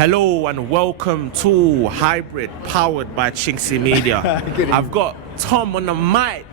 Hello and welcome to Hybrid, powered by chinkseyMEDIA. I've got Tom on the mic.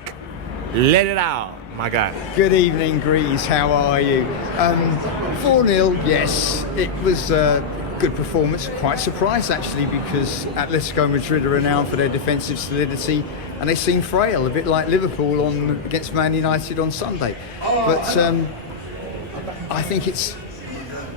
Let it out, my guy. Good evening, Grease. How are you? 4-0, yes. It was a good performance. Quite surprised, actually, because Atletico Madrid are renowned for their defensive solidity, and they seem frail, a bit like Liverpool against Man United on Sunday. But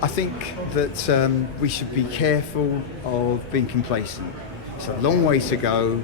I think that we should be careful of being complacent. It's a long way to go.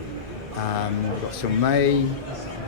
We've got till May,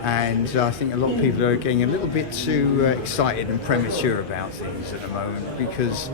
and I think a lot of people are getting a little bit too excited and premature about things at the moment, because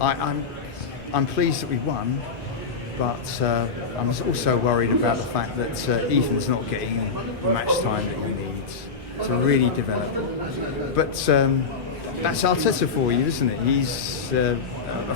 I'm pleased that we won, but I'm also worried about the fact that Ethan's not getting the match time that he needs to really develop. But that's Arteta for you, isn't it? He's a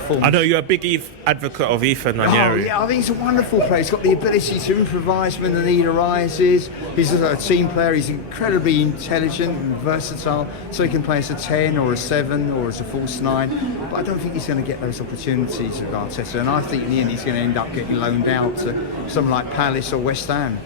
former... I know you're a big advocate of Ethan Nwaneri. Oh, yeah, I think he's a wonderful player. He's got the ability to improvise when the need arises. He's a team player. He's incredibly intelligent and versatile, so he can play as a 10 or a 7 or as a false 9. But I don't think he's going to get those opportunities with Arteta, and I think in the end he's going to end up getting loaned out to someone like Palace or West Ham.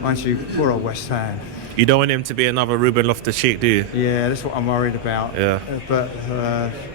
Mind you, poor old West Ham. You don't want him to be another Ruben Loftus-Cheek, do you? Yeah, that's what I'm worried about. Yeah. But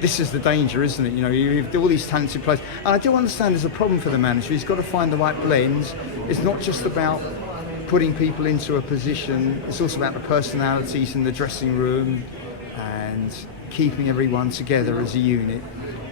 this is the danger, isn't it? You know, you have all these talented players. And I do understand there's a problem for the manager. He's got to find the right blends. It's not just about putting people into a position. It's also about the personalities in the dressing room and keeping everyone together as a unit.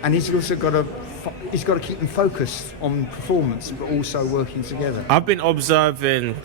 And he's also got to keep them focused on performance, but also working together. I've been observing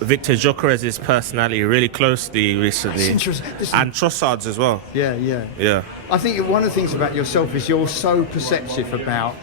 Victor Gyökeres's personality really closely recently. That's interesting. And Trossard's as well. Yeah. I think one of the things about yourself is you're so perceptive about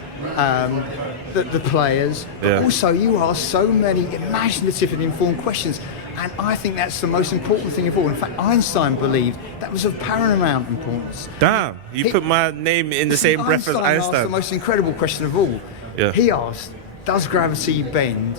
the players, but also you ask so many imaginative and informed questions. And I think that's the most important thing of all. In fact, Einstein believed that was of paramount importance. Damn, you put my name in the same breath as Einstein. Asked the most incredible question of all. Yeah. He asked, does gravity bend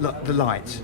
the light?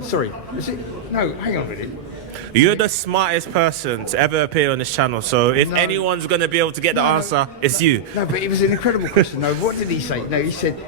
Sorry, is it? No, hang on a minute. You're the smartest person to ever appear on this channel, so if anyone's going to be able to get the answer, it's you. No, but it was an incredible question. No, what did he say? No, he said,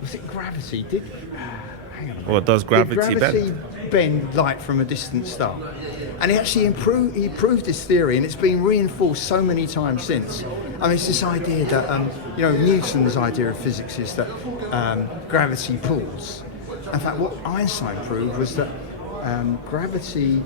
was it gravity? Hang on. Well, does gravity bend light from a distant star? And he actually proved his theory, and it's been reinforced so many times since. I mean, it's this idea that Newton's idea of physics is that gravity pulls. In fact, what Einstein proved was that gravity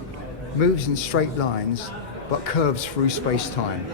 moves in straight lines, but curves through space-time.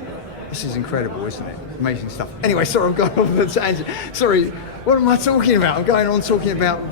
This is incredible, isn't it? Amazing stuff. Anyway, sorry, I'm going off on a tangent. Sorry, what am I talking about? I'm going on talking about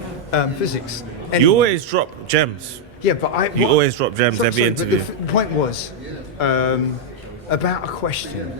physics. Anyway. You always drop gems. Yeah, but you always drop gems every interview. But the point was about a question.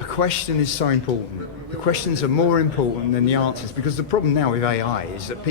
A question is so important. The questions are more important than the answers, because the problem now with AI is that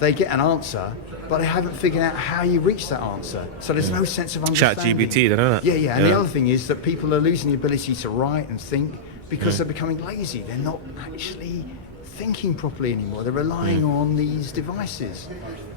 they get an answer, but they haven't figured out how you reach that answer. So there's no sense of understanding. Chat GBT, they know that. Yeah. And the other thing is that people are losing the ability to write and think because they're becoming lazy. They're not actually thinking properly anymore. They're relying on these devices.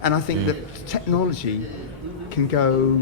And I think that technology can go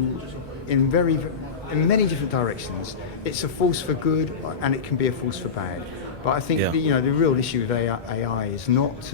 in many different directions. It's a force for good, and it can be a force for bad. But I think the real issue with AI is not...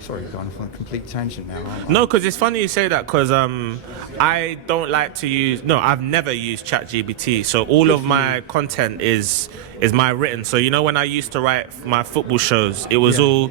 sorry, I'm going on a complete tangent now. No, because it's funny you say that, because I don't like to use... No, I've never used Chat GBT, so all of my content is my written. So when I used to write my football shows, it was all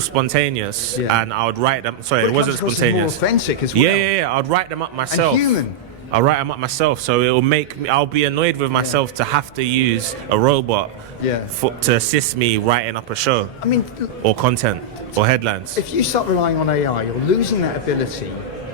spontaneous, and I would write them. Sorry, it wasn't spontaneous. More authentic as well. Yeah. I'd write them up myself. And human. I'll write them up myself, so it will make me... I'll be annoyed with myself to have to use a robot to assist me writing up a show. I mean, or content or headlines. If you start relying on AI, you're losing that ability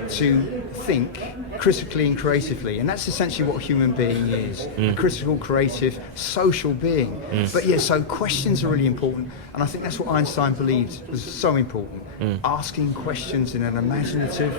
to think critically and creatively, and that's essentially what a human being is: a critical, creative, social being. But so questions are really important, and I think that's what Einstein believed was so important: asking questions in an imaginative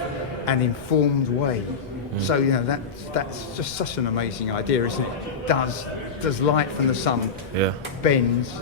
and informed way. So that's just such an amazing idea, isn't it? Does light from the sun bends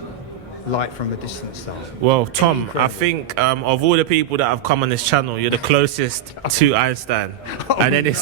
light from a distant star? Well, Tom, I think of all the people that have come on this channel, you're the closest to Einstein. And then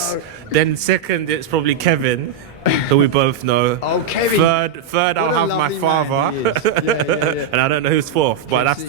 then second, it's probably Kevin. who we both know. Oh, Kevin. Third, I'll have my father. Yeah. And I don't know who's fourth, but that's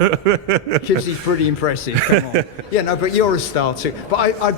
Kibsey's pretty impressive. Come on. Yeah, no, but you're a star too. But I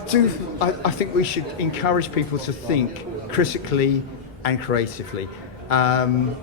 think we should encourage people to think critically and creatively. And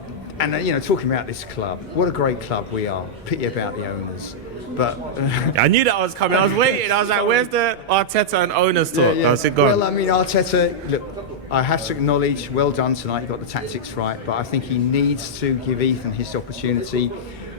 you know, talking about this club, what a great club we are. Pity about the owners. But I knew that was coming. I was waiting. I was like, "Where's the Arteta and owners talk?" Yeah. I said, "Go on." Well, I mean, Arteta. Look, I have to acknowledge, well done tonight. You got the tactics right, but I think he needs to give Ethan his opportunity.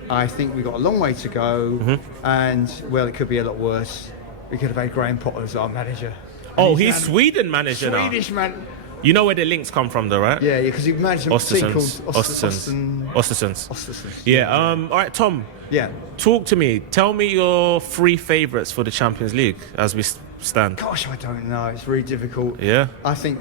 I think we've got a long way to go, and well, it could be a lot worse. We could have had Graham Potter as our manager. Oh, he's Sweden manager now. Swedish man. You know where the links come from, though, right? Yeah, because he managed a team called Ostersons. Yeah. All right, Tom. Yeah. Talk to me. Tell me your 3 favourites for the Champions League as we stand. Gosh, I don't know. It's really difficult. Yeah. I think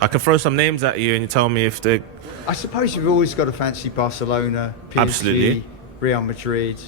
I can throw some names at you and you tell me if they. I suppose you've always got to fancy Barcelona, PSG, Absolutely. Real Madrid.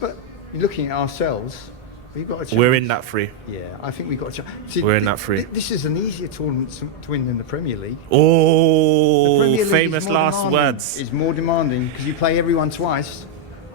But looking at ourselves, we've got a chance. We're in that 3. Yeah, I think we've got a chance. See, We're in that 3. This is an easier tournament to win than the Premier League. Oh, The Premier League famous is more last demanding. words. It's more demanding because you play everyone twice,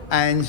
and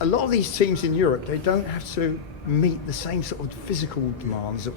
a lot of these teams in Europe, they don't have to meet the same sort of physical demands that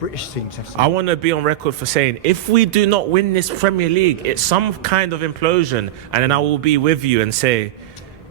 British teams have to. I want to be on record for saying, if we do not win this Premier League, it's some kind of implosion, and then I will be with you and say,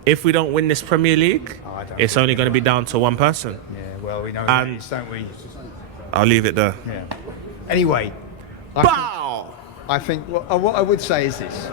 if we don't win this Premier League, it's only going to be down to one person. Yeah, well, we know And- that, don't we? I'll leave it there. Yeah. Anyway, I think what I would say is this.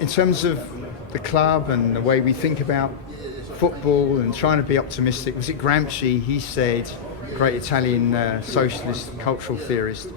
In terms of the club and the way we think about football and trying to be optimistic, was it Gramsci? He said, great Italian socialist cultural theorist.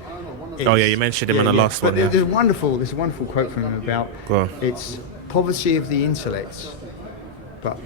Oh yeah, you mentioned him in the last one. But Yeah. there's a wonderful quote from him about Go on. it's poverty of the intellect, but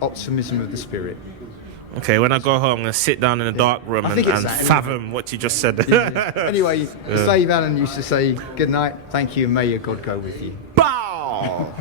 optimism of the spirit. Okay, when I go home, I'm going to sit down in a dark room I and think it's that, fathom what you just said. Anyway, Dave Allen used to say, good night, thank you, and may your God go with you. Bow!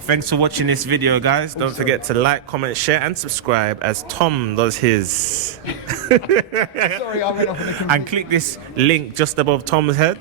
Thanks for watching this video, guys. Don't forget to like, comment, share, and subscribe as Tom does his. Sorry, I went off on a And click this link just above Tom's head.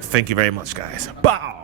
Thank you very much, guys. Bow!